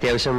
അത്യാവശ്യം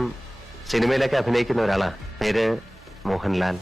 സിനിമയിലൊക്കെ അഭിനയിക്കുന്ന ഒരാളാ. പേര് മോഹൻലാൽ.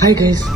ഹായ് ഗൈസ്,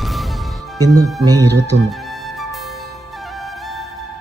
ഇന്ന് മെയ് 21.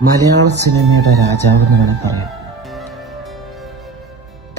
മലയാള സിനിമയുടെ രാജാവ് എന്ന് വേണം പറയാം.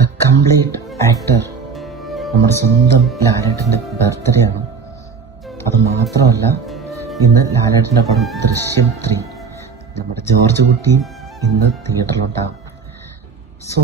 ദ കംപ്ലീറ്റ് ആക്ടർ നമ്മുടെ സ്വന്തം ലാലേട്ടൻ്റെ ബർത്ത്ഡേ ആണ്. അത് മാത്രമല്ല, ഇന്ന് ലാലേട്ടൻ്റെ പടം ദൃശ്യം 3 നമ്മുടെ ജോർജ് കുട്ടിയും ഇന്ന് തിയേറ്ററിലുണ്ടാകും. സോ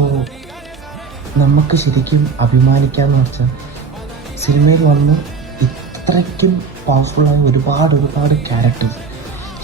നമുക്ക് ശരിക്കും അഭിമാനിക്കാമെന്ന് വെച്ചാൽ സിനിമയിൽ വന്ന് ഇത്രയ്ക്കും പവർഫുള്ളായ ഒരുപാട് ക്യാരക്ടേഴ്സ്.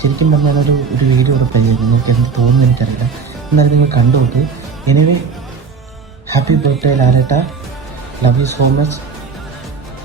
ശരിക്കും പറഞ്ഞാൽ ഒരു വീഡിയോ ഇവിടെ പ്ലേ ചെയ്ത് നിങ്ങൾക്ക് എന്ത് തോന്നുന്നു എനിക്കറിയില്ല. എന്നാലും നിങ്ങൾ കണ്ടുകൊണ്ട് എനിവേ ഹാപ്പി ബർത്ത്ഡേ ലാലേട്ട, ലവ് യു സോ മച്ച്.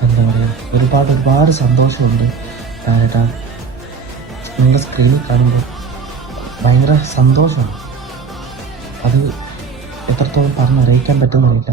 എന്താ പറയുക, ഒരുപാട് സന്തോഷമുണ്ട് ലാലേട്ട. നിങ്ങളുടെ സ്ക്രീനിൽ കാണുമ്പോൾ ഭയങ്കര സന്തോഷമാണ്. അത് എത്രത്തോളം പറഞ്ഞറിയിക്കാൻ പറ്റുന്നില്ല.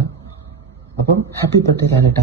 അപ്പം ഹാപ്പി ബർത്ത്ഡേ ലാലേട്ട.